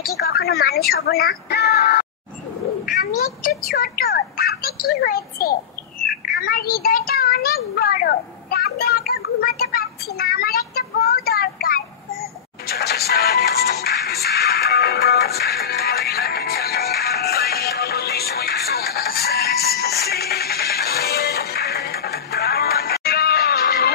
আমরা কি কখনো মানুষ হব না? আমি একটু ছোট, তাতে কি হয়েছে? আমার হৃদয়টা অনেক বড়, রাতে একা ঘুমাতে পারছি না, আমার একটা বউ দরকার।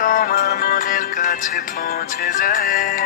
তোমার মনের কাছে পৌঁছে যায়,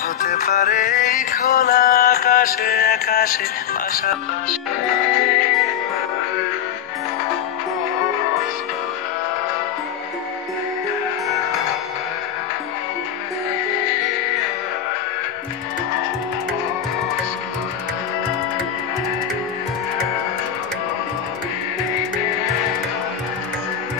হতে পারে এই খোলা আকাশে আকাশে পাশাপাশি।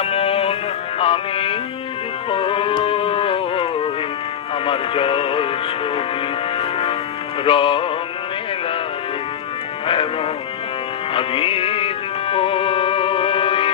এমন আমির কই, আমার জল ছবি রং মেলাবে, এমন আবির কই।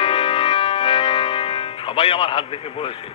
সবাই আমার হাত দেখে বলেছে,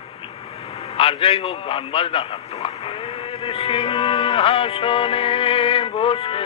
আর যাই হোক গান বাজনা থাকতো। সিংহাসনে বসে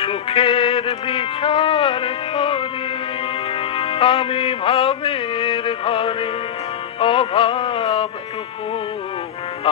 সুখের বিচার করি, আমি ভাবের ঘরে অভাবটুকু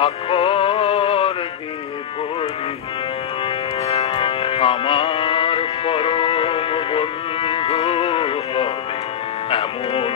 আখর দিয়ে ভরি। আমার পরম বন্ধু হবে এমন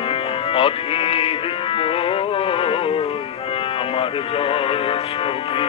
অধীর কই, আমার জল ছবি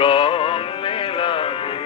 রং মেলাবে,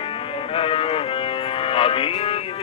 এমন আবির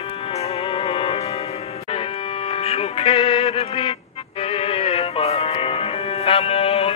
সুখের বিকে এমন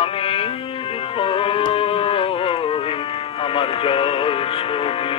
আমির কই, আমার জল ছবি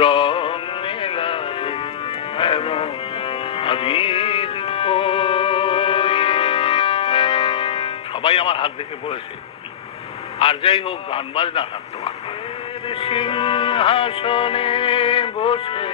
রং মেলাবে, এমন আবির কই। সবাই আমার হাত দেখে বলেছে, আর যাই হোক গান বাজনা থাকতো। সিংহাসনে বসে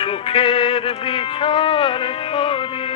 সুখের বিচার করি,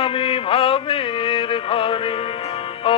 আমি ভাবের ঘরে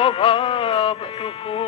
অভাবটুকু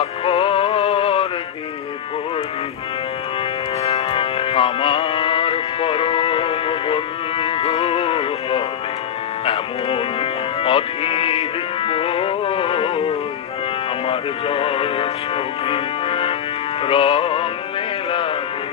আখর দিয়ে ভরি। আমার পরম বন্ধু হবে এমন অধীর কই, আমার জল ছবি রং মেলাবে,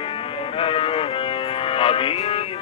এমন আবির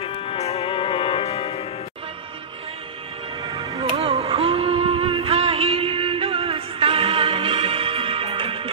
वो खून था हिंदुस्तान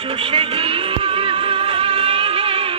जो शहीद हुए हैं,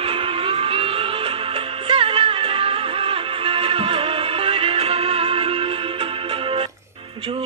जरा याद करो कुर्बानी जो